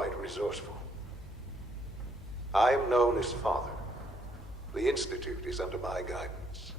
quite resourceful. I am known as Father. The Institute is under my guidance.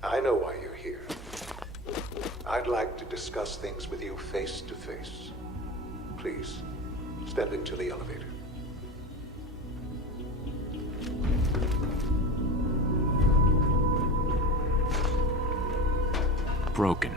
I know why you're here. I'd like to discuss things with you face to face. Please, step into the elevator. Broken.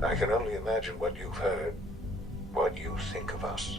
I can only imagine what you've heard, what you think of us.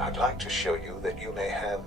I'd like to show you that you may have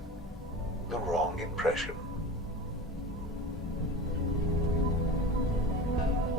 the wrong impression.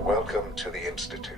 Welcome to the Institute.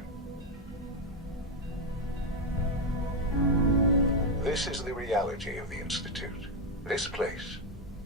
This is the reality of the Institute. This place,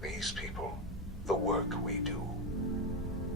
these people, the work we do.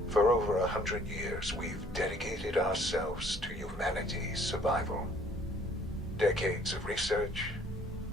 For over 100 years, we've dedicated ourselves to humanity's survival. Decades of research,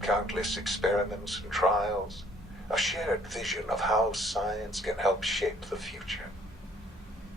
countless experiments and trials, a shared vision of how science can help shape the future.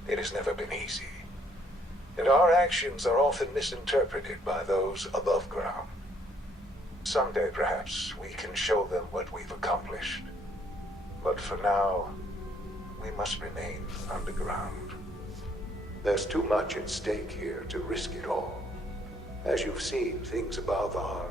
It has never been easy, and our actions are often misinterpreted by those above ground. Someday, perhaps, we can show them what we've accomplished. But for now, we must remain underground. There's too much at stake here to risk it all. As you've seen, things above are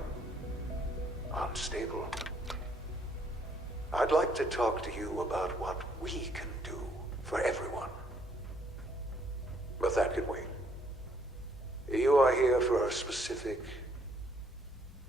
unstable. I'd like to talk to you about what we can do for everyone. But that can wait. You are here for a specific,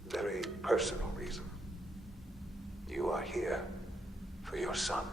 very personal reason. You are here for your son.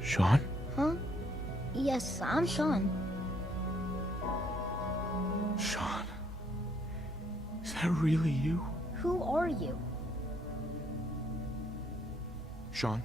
Sean? Huh? Yes, I'm Sean. Sean? Is that really you? Who are you? Sean,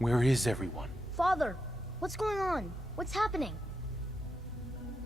where is everyone? Father, what's going on? What's happening?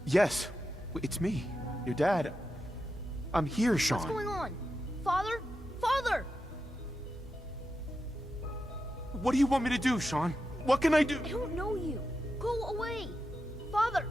Yes, it's me, your dad. I'm here, Sean. What's going on? Father? Father! What do you want me to do, Sean? What can I do? I don't know you. Go away. Father!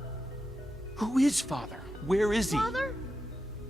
Who is Father? Where is he? Father?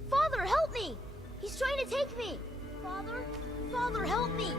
Father, help me! He's trying to take me! Father? Father, help me!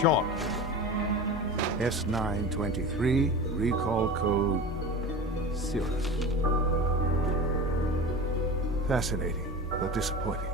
Sean. S923, recall code Cirrus. Fascinating, but disappointing.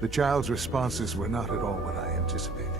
The child's responses were not at all what I anticipated.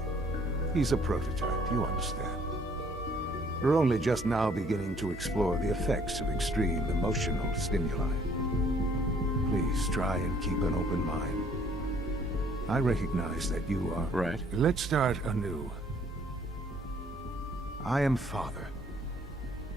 He's a prototype, you understand. We're only just now beginning to explore the effects of extreme emotional stimuli. Please try and keep an open mind. I recognize that you are... Right. Let's start anew. I am Father.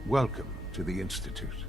Welcome to the Institute.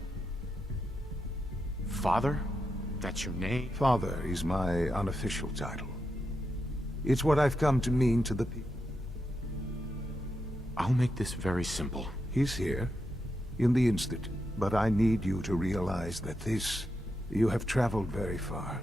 Father? That's your name? Father is my unofficial title. It's what I've come to mean to the people. I'll make this very simple. He's here, in the Institute, but I need you to realize that this... You have traveled very far,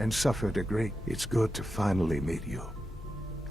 and suffered a great... It's good to finally meet you,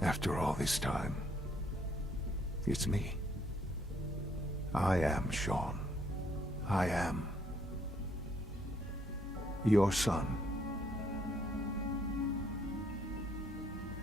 after all this time. It's me. I am Sean. I am... your son.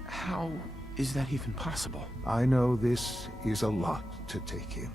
How is that even possible? I know this is a lot to take in.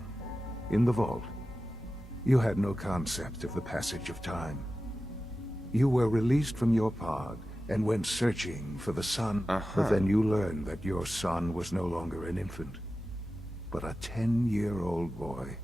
In the vault, you had no concept of the passage of time. You were released from your pod and went searching for the sun, but then you learned that your son was no longer an infant, but a 10-year-old boy.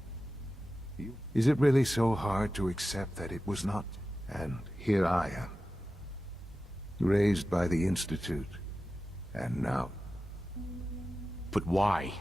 Is it really so hard to accept that it was not? And here I am, Raised by the Institute. And now... But why?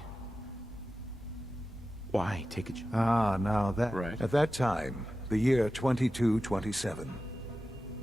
Why take a job? Ah, now that... Right. At that time, the year 2227,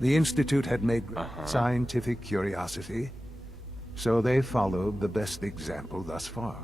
the Institute had made scientific curiosity, so they followed the best example thus far.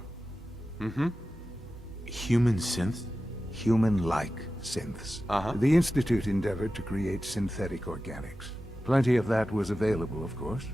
Human synth? Human-like synths. Uh-huh. The Institute endeavored to create synthetic organics. Plenty of that was available, of course.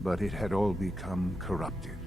But it had all become corrupted.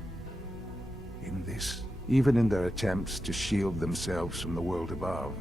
In this, even in their attempts to shield themselves from the world above,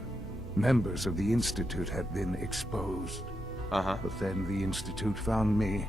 members of the Institute had been exposed. But then the Institute found me,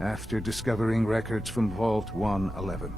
after discovering records from Vault 111.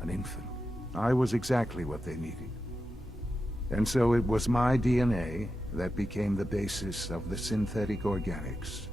An infant. I was exactly what they needed. And so it was my DNA that became the basis of the synthetic organics.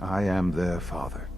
I am their father.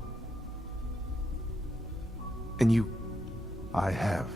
And you... I have.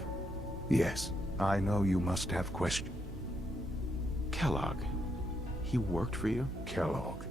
Yes, I know you must have questions. Kellogg. He worked for you? Kellogg.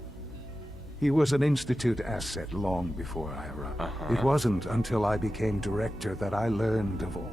He was an Institute asset long before I arrived. It wasn't until I became director that I learned of all.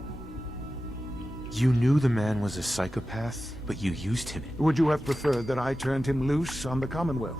You knew the man was a psychopath, but you used him. Would you have preferred that I turned him loose on the Commonwealth?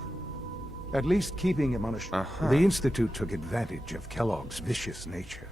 At least keeping him on a The Institute took advantage of Kellogg's vicious nature.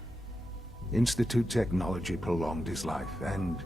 Institute technology prolonged his life, and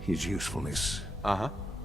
his usefulness.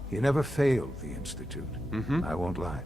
He never failed the Institute. I won't lie.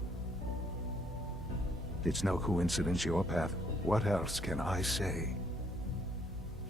It's no coincidence your path. What else can I say?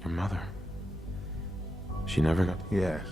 Your mother. She never got... Yes.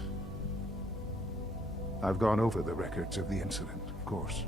I've gone over the records of the incident, of course.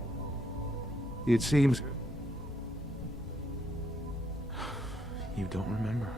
It seems... You don't remember.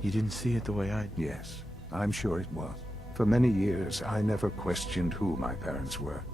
You didn't see it the way I did. Yes, I'm sure it was. For many years, I never questioned who my parents were.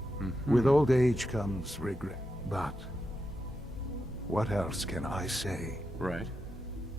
With old age comes regret. But... what else can I say? Right.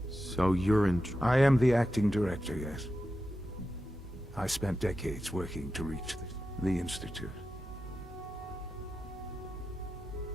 So you're in... I am the acting director, yes. I spent decades working to reach the Institute.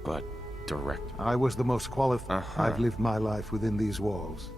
But director? I was the most qualified. I've lived my life within these walls.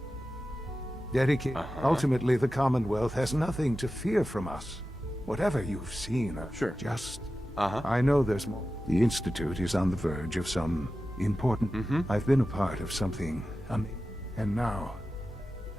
Dedicated. Ultimately, the Commonwealth has nothing to fear from us. Whatever you've seen, just... I know there's more. The Institute is on the verge of some important... I've been a part of something... and now,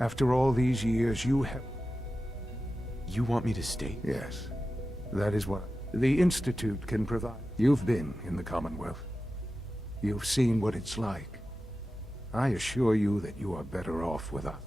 after all these years, you have... You want me to stay? Yes. That is what the Institute can provide. You've been in the Commonwealth. You've seen what it's like. I assure you that you are better off with us.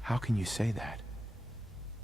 How can you say that?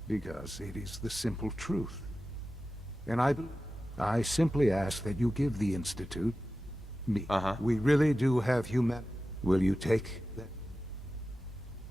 Because it is the simple truth. And I simply ask that you give the Institute me. We really do have human... Will you take that?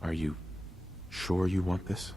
Are you sure you want this?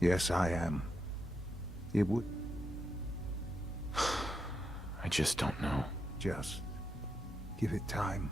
Yes, I am. It would... I just don't know. Just give it time.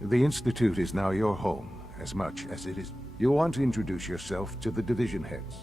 The Institute is now your home, as much as it is... You want to introduce yourself to the division heads.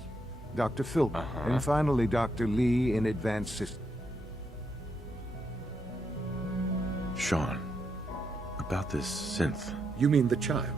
Dr. Philbin, and finally Dr. Lee in Advanced Systems. Sean, about this synth. You mean the child?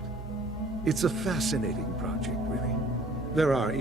It's a fascinating project, really. There are...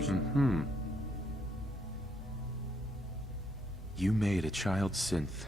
You made a child synth.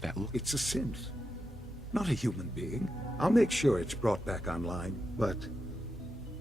That It's a synth, not a human being. I'll make sure it's brought back online, but...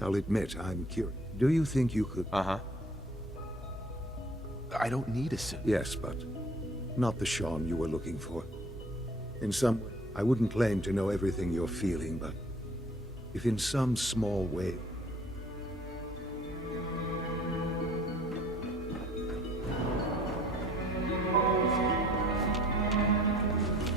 I'll admit, I'm curious. Do you think you could... I don't need a synth. Yes, but not the Sean you were looking for. In some... I wouldn't claim to know everything you're feeling, but... if in some small way...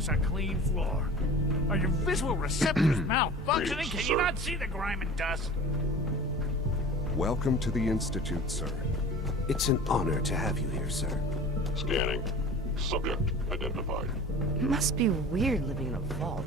this a clean floor? Are your visual receptors malfunctioning? Can you not see the grime and dust? Welcome to the Institute, sir. It's an honor to have you here, sir. Scanning. Subject identified. It must be weird living in a vault.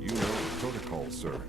You know the protocol, sir.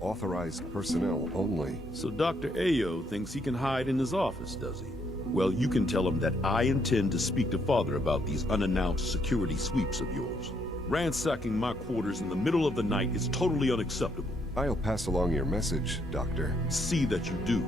Authorized personnel only. So Dr. Ayo thinks he can hide in his office, does he? Well, you can tell him that I intend to speak to Father about these unannounced security sweeps of yours. Ransacking my quarters in the middle of the night is totally unacceptable. I'll pass along your message, Doctor. See that you do.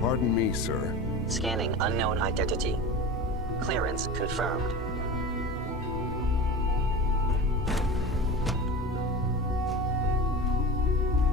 Pardon me, sir. Scanning unknown identity. Clearance confirmed.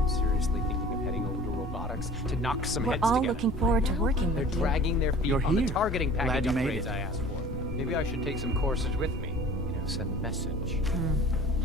Seriously thinking of heading over to robotics to knock some We're heads all together. looking forward to working They're with you. dragging their feet You're on the here. targeting package Glad you made upgrades it. I asked for. Maybe I should take some courses with me. You know, send a message.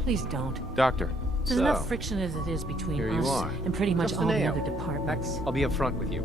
Please don't. Doctor. There's enough friction as it is between Here you us are. and pretty much Just all an the AO. other departments. I'll be upfront with you.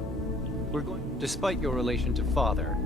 We're going. Despite your relation to Father,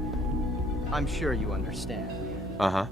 I'm sure you understand. Uh-huh.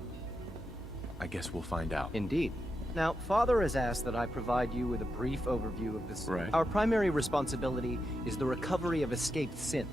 I guess we'll find out. Indeed. Now, Father has asked that I provide you with a brief overview of this. Right. Our primary responsibility is the recovery of escaped synth.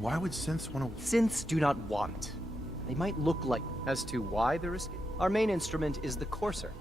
Why would synths want to... Synths do not want. They might look like. As to why they're escaped, our main instrument is the Courser,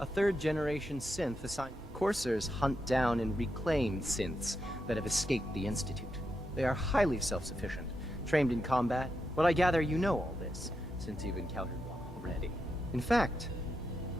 a third-generation synth assigned. Coursers hunt down and reclaim synths that have escaped the Institute. They are highly self-sufficient, trained in combat, but I gather you know all this, since you've encountered one already. In fact,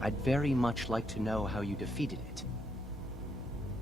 I'd very much like to know how you defeated it.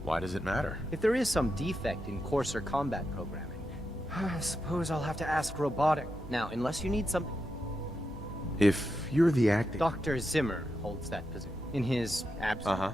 Why does it matter? If there is some defect in Courser combat programming, I suppose I'll have to ask Robotic. Now, unless you need something... If you're the acting... Dr. Zimmer holds that position. In his absence. Uh-huh.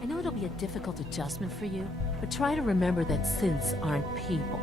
I know it'll be a difficult adjustment for you, but try to remember that synths aren't people.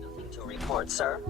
Nothing to report, sir.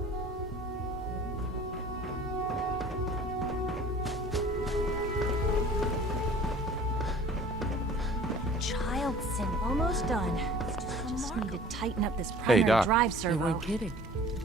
Child sim almost done. Just need to tighten up this Hey, primary Doc. drive You servo. weren't kidding.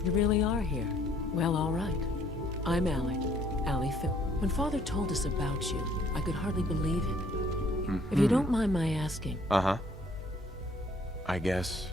You really are here. Well, all right. I'm Allie Phil. When Father told us about you, I could hardly believe it. If you don't mind my asking, Uh-huh. I guess...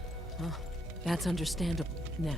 that's understandable. Now,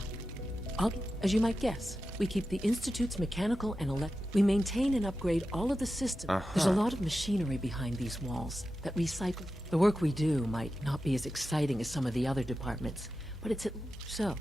as you might guess, we keep the Institute's mechanical and we maintain and upgrade all of the systems. There's a lot of machinery behind these walls that recycle. The work we do might not be as exciting as some of the other departments, but it's so.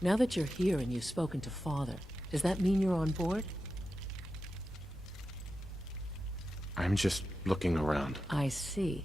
Now that you're here and you've spoken to Father, does that mean you're on board? I'm just looking around. I see.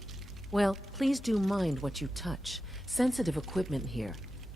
Well, please do mind what you touch. Sensitive equipment here,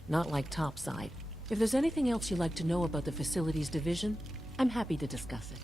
not like topside. If there's anything else you'd like to know about the facilities division, I'm happy to discuss it.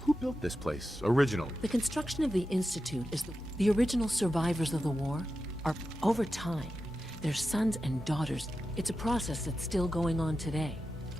Who built this place, originally? The construction of the Institute is the original survivors of the war are, over time, their sons and daughters. It's a process that's still going on today.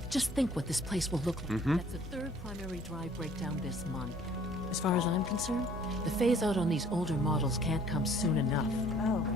Just think what this place will look like. That's the third primary drive breakdown this month. As far as I'm concerned, the phase-out on these older models can't come soon enough. Oh,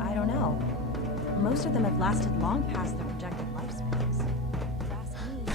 I don't know. Most of them have lasted long past their projected lifespans. If you ask me.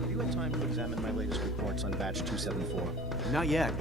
Have you had time to examine my latest reports on Batch 274? Not yet.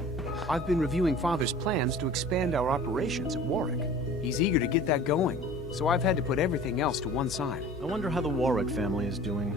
I've been reviewing Father's plans to expand our operations at Warwick. He's eager to get that going, so I've had to put everything else to one side. I wonder how the Warwick family is doing.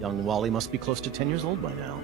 Young Wally must be close to 10 years old by now.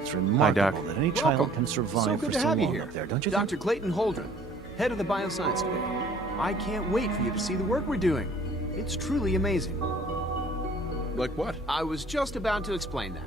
It's remarkable that any child can survive so good for to so have you long here. up there, don't you Dr. Clayton Holdren, head of the Bioscience Division. I can't wait for you to see the work we're doing. It's truly amazing. Like what? I was just about to explain that.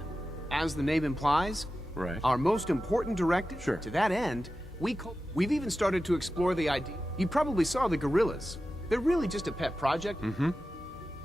As the name implies, Right. our most important directive, Sure. to that end, we've even started to explore the idea. You probably saw the gorillas. They're really just a pet project. Mm-hmm.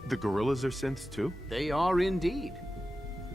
The gorillas are synths too? They are indeed.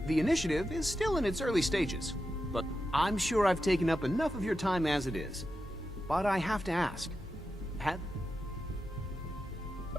The initiative is still in its early stages, but I'm sure I've taken up enough of your time as it is. But I have to ask,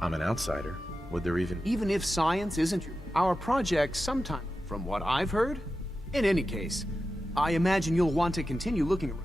I'm an outsider. Would there even if science isn't our project sometime, from what I've heard? In any case, I imagine you'll want to continue looking around.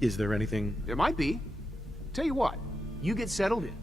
Is there anything... There might be. Tell you what, you get settled in.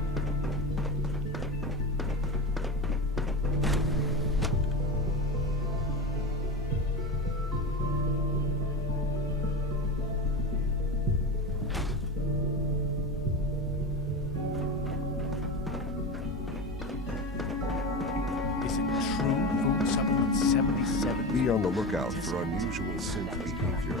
Is it true food supplement 77? Be on the lookout for unusual synth behavior.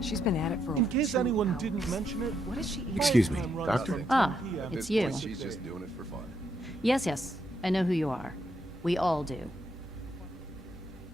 She's been at it for In case anyone didn't mention it, What is she eating? Excuse me, doctor? Ah, At it's this you. point, she's just doing it for fun. Yes, yes. I know who you are. We all do.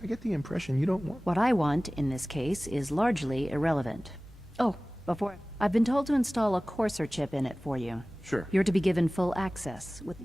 I get the impression you don't want... What I want, in this case, is largely irrelevant. Oh, before... I've been told to install a courser chip in it for you. Sure. You're to be given full access with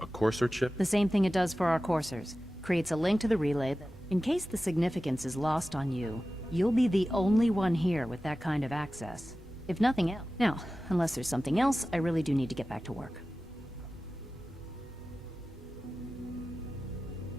A courser chip? the same thing it does for our coursers. Creates a link to the relay that, in case the significance is lost on you, you'll be the only one here with that kind of access. If nothing else. Now, unless there's something else, I really do need to get back to work.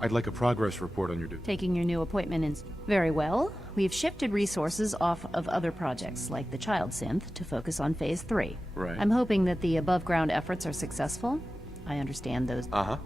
I'd like a progress report on your duty. Taking your new appointment in... Very well. We've shifted resources off of other projects, like the child synth, to focus on Phase 3. Right. I'm hoping that the above-ground efforts are successful. I understand those... Uh-huh.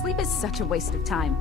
Sleep is such a waste of time.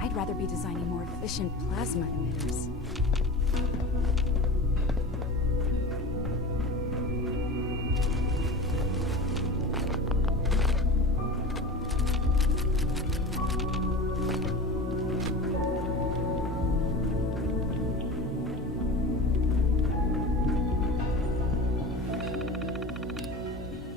I'd rather be designing more efficient plasma emitters.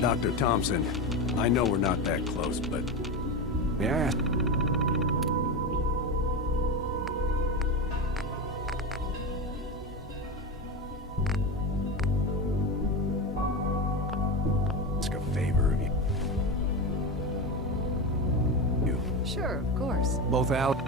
Dr. Thompson, I know we're not that close, but may I ask? Ask a favor of you. Sure, of course. Both out.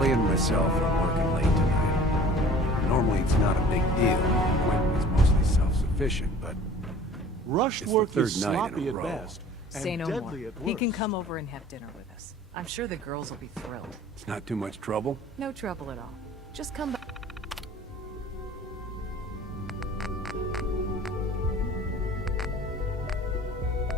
And myself, I'm working late tonight. Normally it's not a big deal. The appointment is mostly self-sufficient, but rushed it's work the is third night sloppy in a at row. best Say and no more. deadly at He can worst. come over and have dinner with us. I'm sure the girls will be thrilled. It's not too much trouble. No trouble at all. Just come back.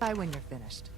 by when you're finished.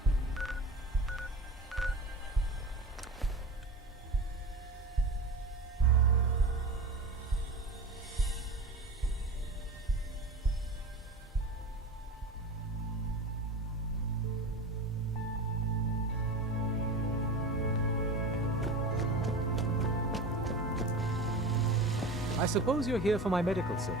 I suppose you're here for my medical support.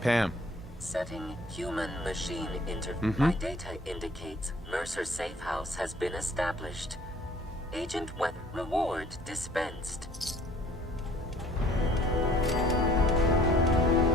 Pam. Setting human-machine interface. My data indicates Mercer Safe House has been established. Agent Weather reward dispensed.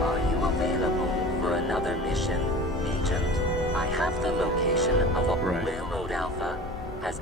Are you available for another mission, Agent? I have the location of a Railroad Alpha. Has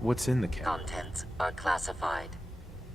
What's in the cache? contents are classified.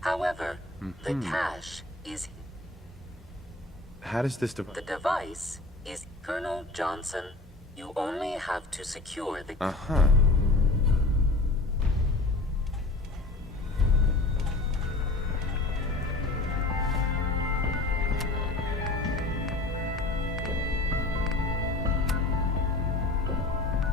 However, the cache is. How does this device? The device is Colonel Johnson. You only have to secure the.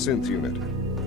Synth unit,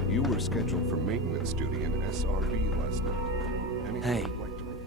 you were scheduled for maintenance duty in SRB last night. Hey,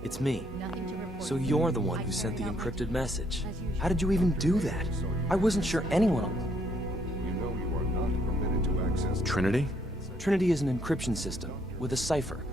it's me. So you're the one who sent the encrypted message. How did you even do that? I wasn't sure anyone. You know you are not permitted to access Trinity? Trinity is an encryption system with a cipher,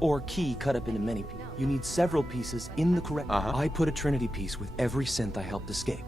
or key cut up into many. You need several pieces in the correct. I put a Trinity piece with every synth I helped escape.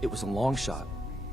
It was a long shot,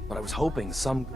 but I was hoping some.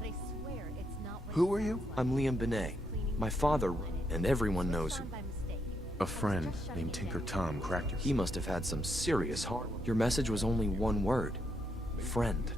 Who are you? I'm Liam Benet. My father, and everyone knows who. A friend named Tinker Tom cracked your. He must have had some serious harm. Your message was only one word. Friend.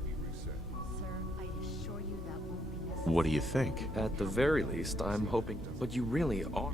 What do you think? At the very least, I'm hoping. But you really are.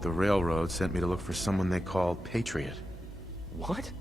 The railroad sent me to look for someone they call Patriot. What?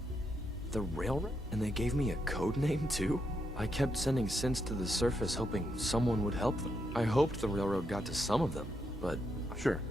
The railroad? And they gave me a code name too? I kept sending synths to the surface hoping someone would help them. I hoped the railroad got to some of them, but... Sure.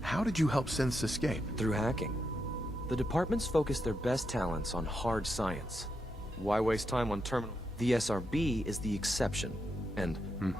How did you help synths escape? Through hacking. The departments focus their best talents on hard science. Why waste time on terminal? The SRB is the exception. And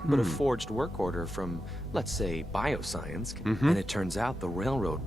put a forged work order from, let's say, bioscience, and it turns out the railroad...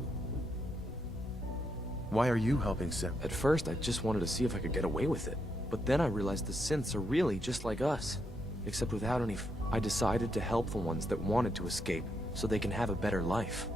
Why are you helping Synth? At first, I just wanted to see if I could get away with it. But then I realized the synths are really just like us. Except without any I decided to help the ones that wanted to escape, so they can have a better life.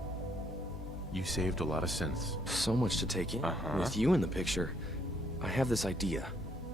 You saved a lot of synths. So much to take in. With you in the picture, I have this idea.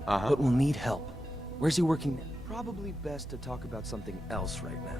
But we'll need help. Where's he working now? Probably best to talk about something else right now.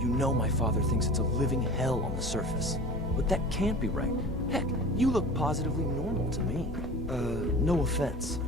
You know my father thinks it's a living hell on the surface. But that can't be right. Heck, you look positively normal to me. No offense.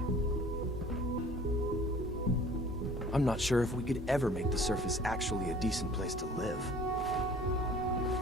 I'm not sure if we could ever make the surface actually a decent place to live.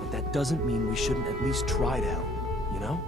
But that doesn't mean we shouldn't at least try to help, you know?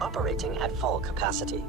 Operating at full capacity.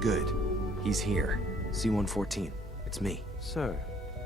Good. He's here. C-114. It's me. Sir,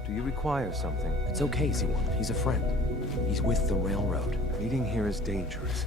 do you require something? It's okay, C-1. He's a friend. He's with the railroad. Meeting here is dangerous.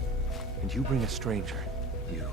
And you bring a stranger. You.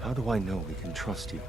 How do I know we can trust you?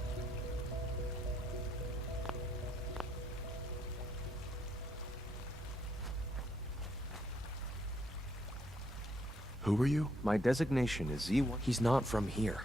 Who are you? My designation is Z1. He's not from here.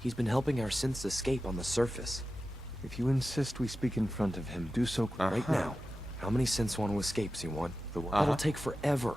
He's been helping our synths escape on the surface. If you insist we speak in front of him, do so right now. How many synths want to escape, C1? That'll take forever.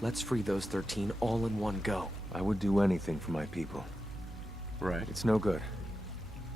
Let's free those 13 all in one go. I would do anything for my people. Right. It's no good.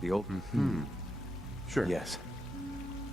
The old... Sure. Yes.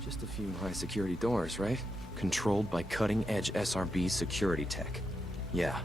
Just a few high-security doors, right? Controlled by cutting-edge SRB security tech. Yeah.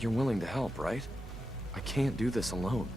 You're willing to help, right? I can't do this alone.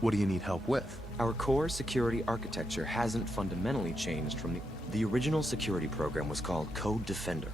What do you need help with? Our core security architecture hasn't fundamentally changed from the original security program was called Code Defender.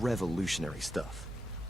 Revolutionary stuff.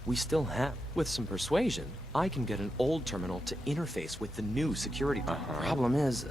We still have. With some persuasion, I can get an old terminal to interface with the new security. Problem is,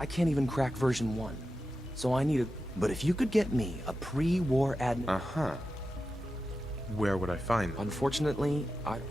I can't even crack version 1. So I need a... But if you could get me a pre-war admin... Where would I find them? Unfortunately,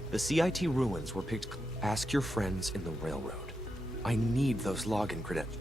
the CIT ruins were picked... Ask your friends in the railroad. I need those login credentials.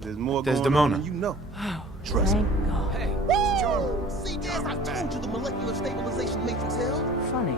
There's more going on than you know. Trust me. Hey, it's Charlie. See, Jazz, I told you the molecular stabilization matrix held. Funny.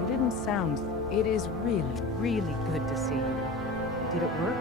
You didn't sound... It is really, really good to see you. Did it work?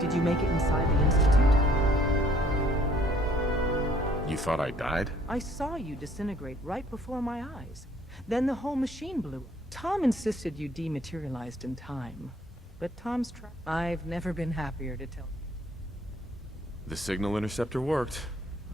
Did you make it inside the Institute? You thought I died? I saw you disintegrate right before my eyes. Then the whole machine blew up. Tom insisted you dematerialized in time. But Tom's trapped. I've never been happier to tell you. The signal interceptor worked.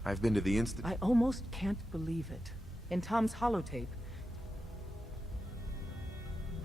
I've been to the Institute. I almost can't believe it. In Tom's holotape...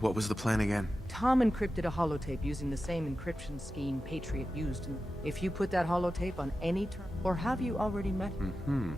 What was the plan again? Tom encrypted a holotape using the same encryption scheme Patriot used. If you put that holotape on any term... Or have you already met him?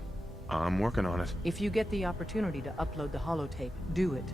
I'm working on it. If you get the opportunity to upload the holotape, do it.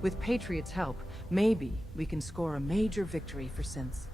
With Patriot's help, maybe we can score a major victory for synths.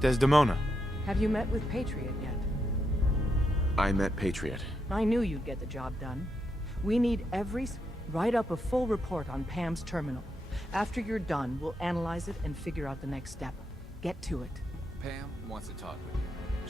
Desdemona. Have you met with Patriot yet? I met Patriot. I knew you'd get the job done. We need every... Write up a full report on Pam's terminal. After you're done, we'll analyze it and figure out the next step. Get to it. Pam wants to talk with you.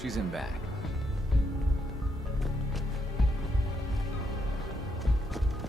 She's in back.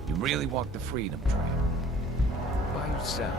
You really walked the freedom trail. By yourself.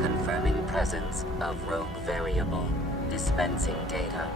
Confirming presence of rogue variable. Dispensing data.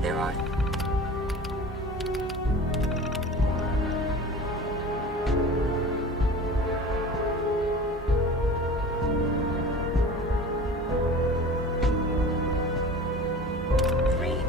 There are...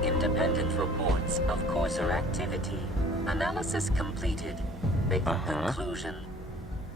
independent reports of courser activity. Analysis completed. Make the conclusion.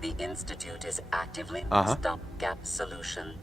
The Institute is actively stopgap solution.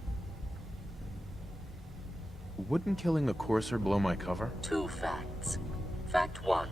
Wouldn't killing the Courser blow my cover? 2 facts. Fact 1.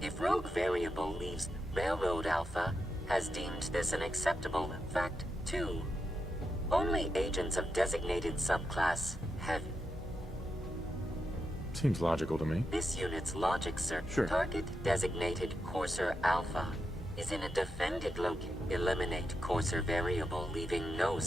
If rogue variable leaves Railroad Alpha has deemed this an acceptable. Fact 2. Only agents of designated subclass have... Seems logical to me. This unit's logic, sir. Sure. Target designated Courser Alpha is in a defended location. Eliminate Courser variable, leaving no...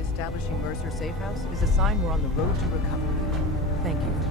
Establishing Mercer Safe House is a sign we're on the road to recovery. Thank you for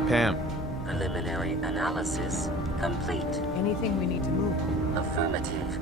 that. Pam. Preliminary analysis complete. Anything we need to move on? Affirmative.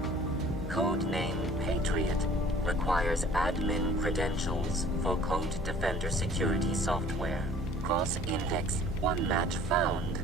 Codename Patriot requires admin credentials for Code Defender security software. Cross-index. 1 match found.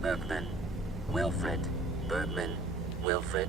Bergman. Wilfred. Bergman. Wilfred.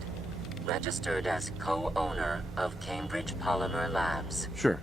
Registered as co-owner of Cambridge Polymer Labs. Sure.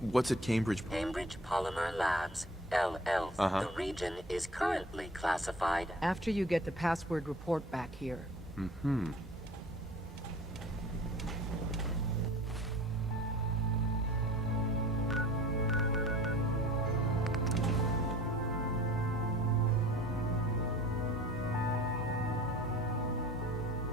What's at Cambridge? Cambridge Polymer Labs, LLC. The region is currently classified... After you get the password report back here. Mm-hmm.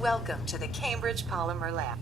Welcome to the Cambridge Polymer Lab.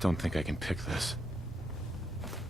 Don't think I can pick this.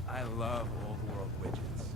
I love old world widgets.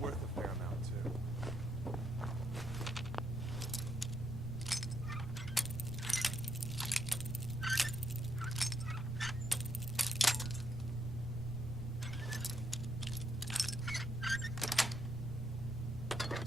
Worth a fair amount, too.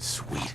Sweet.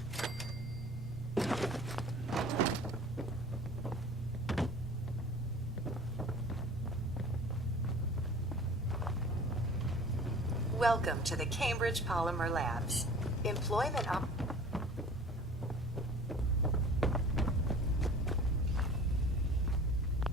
Welcome to the Cambridge Polymer Labs. Employment op...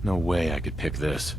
No way I could pick this.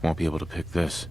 Won't be able to pick this.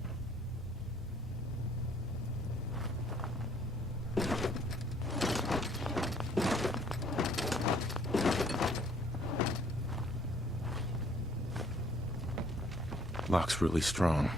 Lock's really strong.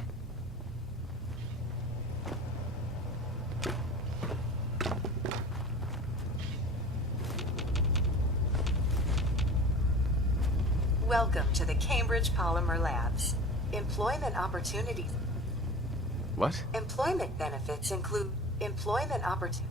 Welcome to the Cambridge Polymer Labs. Employment opportunities. What? Employment benefits include employment opportunities.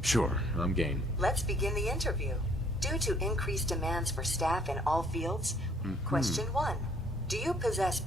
Sure, I'm game. Let's begin the interview. Due to increased demands for staff in all fields, Question 1. Do you possess...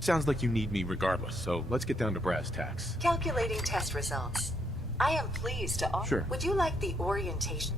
Sounds like you need me regardless, so let's get down to brass tacks. Calculating test results. I am pleased to offer... Sure. Would you like the orientation?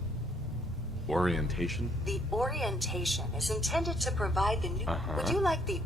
Orientation? The orientation is intended to provide the new... Would you like the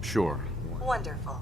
Sure. Wonderful.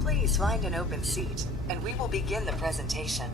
Please find an open seat, and we will begin the presentation.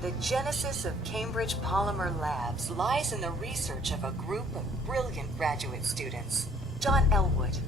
The genesis of Cambridge Polymer Labs lies in the research of a group of brilliant graduate students. John Elwood,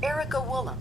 Erica Woolham,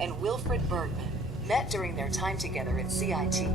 and Wilfred Bergman met during their time together at CIT.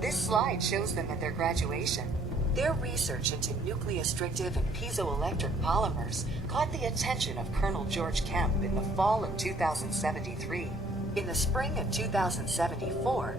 This slide shows them at their graduation. Their research into nucleostrictive and piezoelectric polymers caught the attention of Colonel George Kemp in the fall of 2073. In the spring of 2074,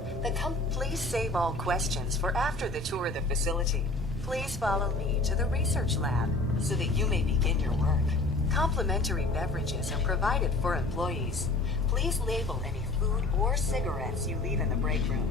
please save all questions for after the tour of the facility. Please follow me to the research lab so that you may begin your work. Complimentary beverages are provided for employees. Please label any food or cigarettes you leave in the break room.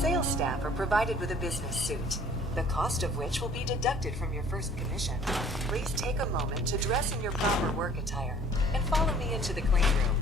Sales staff are provided with a business suit, the cost of which will be deducted from your first commission. Please take a moment to dress in your proper work attire and follow me into the clean room.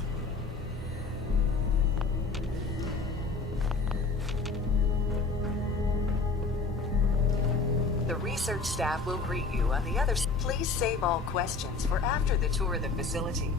The research staff will greet you on the other side. Please save all questions for after the tour of the facility.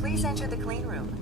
Please enter the clean room.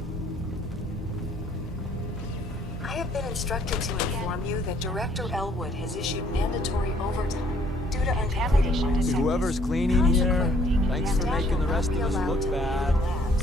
I have been instructed to inform you that Director Elwood has issued mandatory overtime due to uncompleted Whoever's cleaning here, thanks for making the rest of us look bad.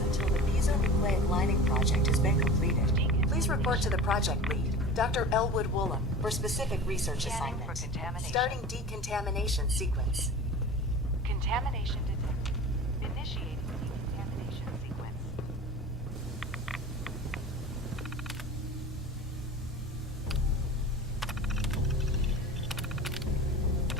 Until the piezonucleic lining project has been completed. Please report to the project lead, Dr. Elwood Woolham, for specific research assignment. Starting decontamination sequence. Contamination detected. Initiating decontamination sequence.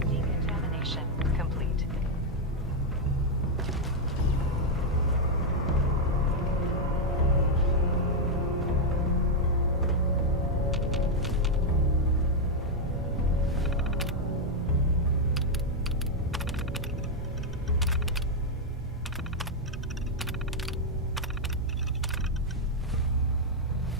Decontamination complete.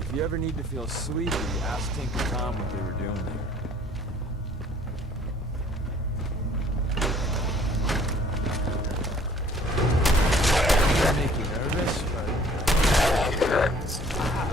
If you ever need to feel sleepy, ask Tink and Tom what they were doing there. Doesn't make you nervous, but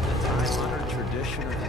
the time-honored tradition of the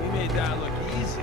we made that look easy.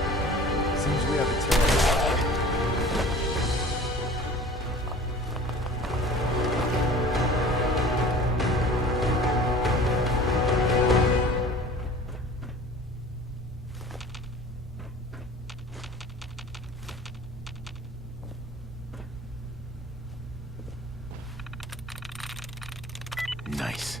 Nice.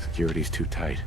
Security's too tight.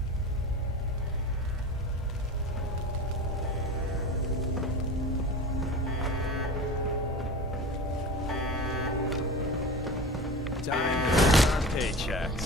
Time to earn our paychecks.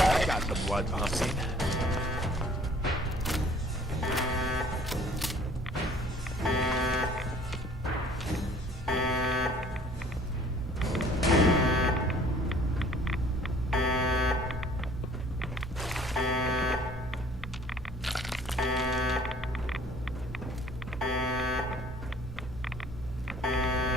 I got the blood pumping.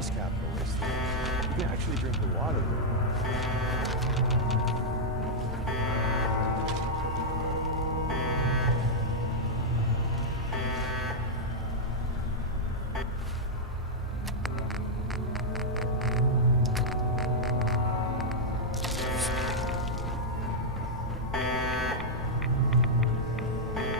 Capitalist. You can actually drink the water there.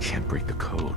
Can't break the code.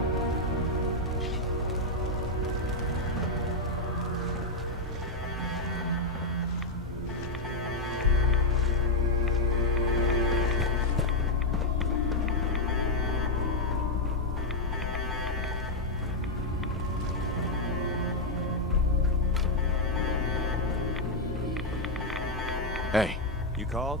Hey. You called?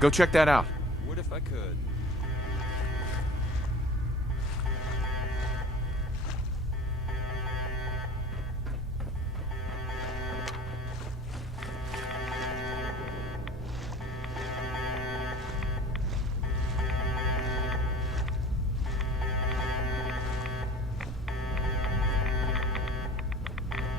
Go check that out. Would if I could.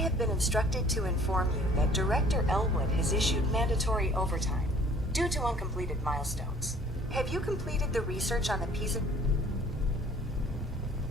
have been instructed to inform you that Director Elwood has issued mandatory overtime due to uncompleted milestones. Have you completed the research on the piece of...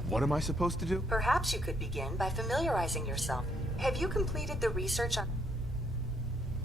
What am I supposed to do? Perhaps you could begin by familiarizing yourself. Have you completed the research on...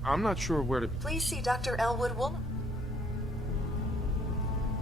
I'm not sure where to... Please see Dr. Elwood Woolham.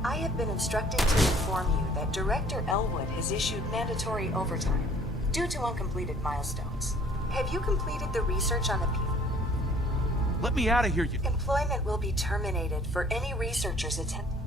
I have been instructed to inform you that Director Elwood has issued mandatory overtime due to uncompleted milestones. Have you completed the research on the piece? Let me out of here, you... Employment will be terminated for any researchers attempting...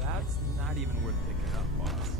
That's not even worth picking up, boss.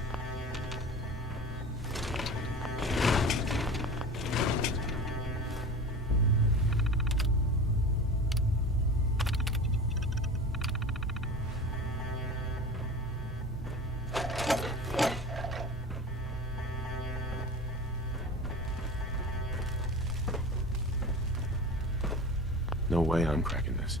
No way I'm cracking this.